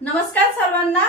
नमस्कार सर्वांना,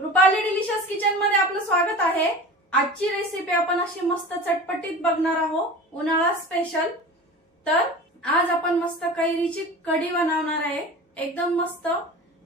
Rupali delicious kitchen मध्ये आपलं स्वागत आहे। आजची रेसिपी आपण अशी मस्त चटपटीत बघणार आहोत, उन्हाळा स्पेशल। तर आज आपण मस्त कैरीची कढी बनवणार आहे। एकदम मस्त,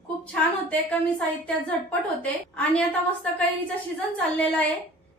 खूप छान होते, कमी साहित्यात झटपट होते आणि आता मस्त कैरीचा सीजन चाललेला आहे।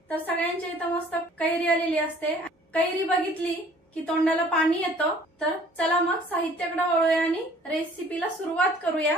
तर सगळ्यांच्या इथं मस्त कैरी आलेली असते। कैरी बघितली की तोंडाला पाणी येतं। तर चला मग साहित्याकडे वळूया आणि रेसिपीला सुरुवात करूया।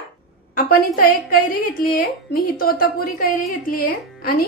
आपण इथं एक कैरी घेतलीये, मी ही तोतापुरी कैरी घेतलीये आणि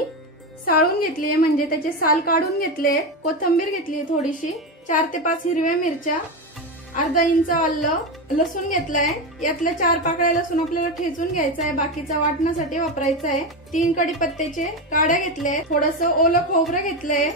साळून घेतलीये, म्हणजे त्याचे साल काढून घेतले। कोथिंबीर घेतलीये थोडीशी, 4 ते 5 हिरव्या मिरच्या, अर्धा इंच आलं, लसूण घेतलाय। यातल्या 4 पाकळ्या लसूण आपल्याला ठेचून घ्यायचा आहे, बाकीचा वाटण्यासाठी वापरायचा आहे। 3 कढीपत्त्याचे काड्या घेतले, थोडंसं ओलं खोबरं घेतलंय,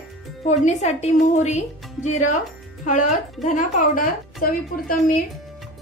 फोडणीसाठी मोहरी, जिरं, हळद, धना पावडर, चवीपुरतं मीठ,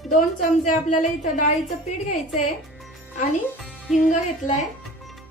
2 चमचे आपल्याला इथं डाळीचं पीठ घ्यायचंय आणि हिंग घेतलाय।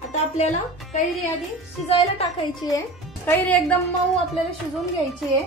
आता आपल्याला कैरी आधी शिजायला टाकायची आहे। कैरी एकदम मऊ आपल्याला शिजवून घ्यायची आहे।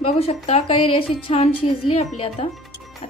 बघू शकता कैरी अशी छान शिजली आपली। आता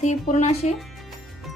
ही पूर्ण अशी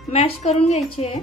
मॅश करून घ्यायची आहे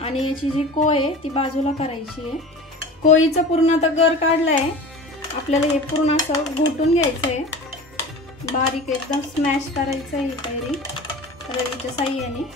आणि याची जी कोय आहे ती बाजूला करायची आहे। कोयीचा पूर्ण आता गर काढलाय, आपल्याला हे पूर्ण असं घोटून घ्यायचंय, बारीक एकदम स्मॅश करायचं आहे। कैरी रवीच्या साह्याने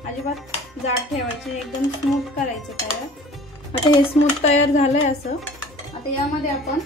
अजिबात जाड ठेवायची, एकदम स्मूथ करायचं तयार। आता हे स्मूथ तयार झालंय असं। आता यामध्ये आपण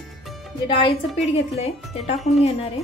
जे डाळीचं पीठ घेतलंय ते टाकून घेणार आहे।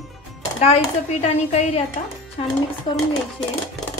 डाळीचं पीठ आणि कैरी आता छान मिक्स करून घ्यायची आहे।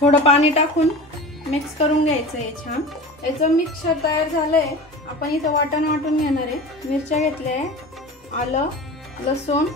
थोडं पाणी टाकून मिक्स करून घ्यायचं आहे छान। याचं मिक्सचर तयार झालंय। आपण इथं वाटण वाटून घेणार आहे। मिरच्या घेतल्या, आलं, लसूण,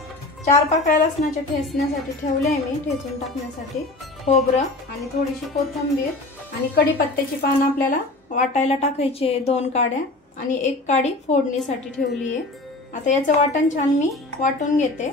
4 पाकळ्या लसणाच्या ठेचण्यासाठी ठेवले मी, ठेचून टाकण्यासाठी, खोबरं आणि थोडीशी कोथिंबीर आणि कढीपत्त्याची पानं आपल्याला वाटायला टाकायची, 2 काड्या आणि 1 काडी फोडणीसाठी ठेवली आहे। आता याचं वाटण छान मी वाटून घेते।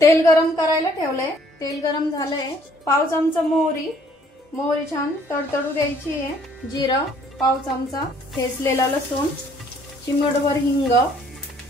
तेल गरम करायला ठेवलंय, तेल गरम झालंय। पाव चमचा मोहरी छान तडतडू द्यायची आहे, जिरं, पाव चमचा ठेचलेला लसूण, चिमूटभर हिंग,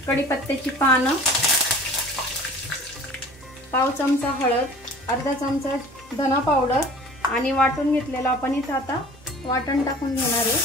कढीपत्त्याची पानं, पाव चमचा हळद, अर्धा चमचा धना पावडर आणि वाटून घेतलेलं आपण इथं आता वाटण टाकून घेणार आहे।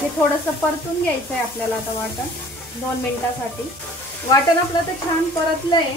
हे थोडंसं परतून घ्यायचं आहे आपल्याला आता वाटण 2 मिनिटासाठी। वाटण आपलं तर छान परतलंय।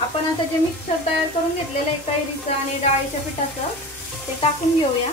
आपण आता जे मिक्सर तयार करून घेतलेलं आहे कैरीचं आणि डाळीच्या पिठाचं ते टाकून घेऊया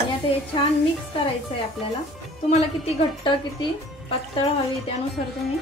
आणि आता हे छान मिक्स करायचं आहे आपल्याला। तुम्हाला किती घट्ट किती पातळ हवी त्यानुसार तुम्ही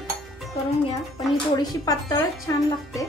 करून घ्या, पण ही थोडीशी पातळच छान लागते।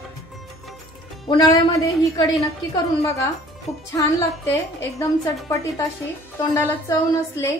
उन्हाळ्यामध्ये ही कढी नक्की करून बघा, खूप छान लागते, एकदम चटपटीत अशी। तोंडाला चव नसले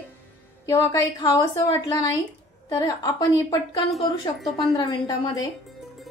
किंवा काही खावंसं वाटलं नाही तर आपण हे पटकन करू शकतो 15 मिनिटांमध्ये।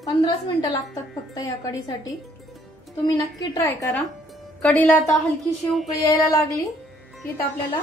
15च मिनिटं लागतात फक्त या कढीसाठी, तुम्ही नक्की ट्राय करा। कढीला आता हलकीशी उकळी यायला लागली की आपल्याला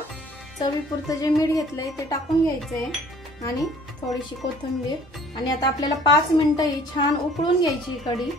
चवीपुरतं जे मीठ घेतलंय ते टाकून घ्यायचंय आणि थोडीशी कोथिंबीर आणि आता आपल्याला 5 मिनिटं ही छान उकळून घ्यायची कढी।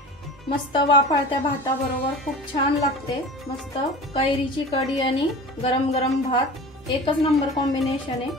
मस्त वाफाळत्या भाताबरोबर खूप छान लागते। मस्त कैरीची कढी आणि गरम गरम भात, एकच नंबर कॉम्बिनेशन आहे।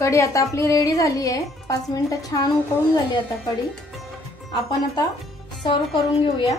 कढी आता आपली रेडी झाली आहे, 5 मिनिटं छान उकळून झाली आता कढी। आपण आता सर्व करून घेऊया।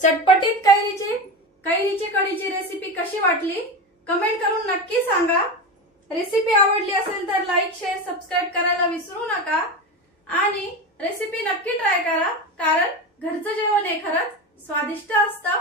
चटपटीत कैरीची कढीची रेसिपी कशी वाटली कमेंट करून नक्की सांगा। रेसिपी आवडली असेल तर लाईक, शेअर, सबस्क्राईब करायला विसरू नका आणि रेसिपी नक्की ट्राय करा, कारण घरचं जेवण हे खरंच स्वादिष्ट असतं।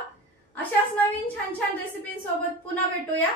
अशाच नवीन छान छान रेसिपींसोबत पुन्हा भेटूया,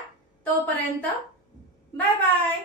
तोपर्यंत बाय बाय।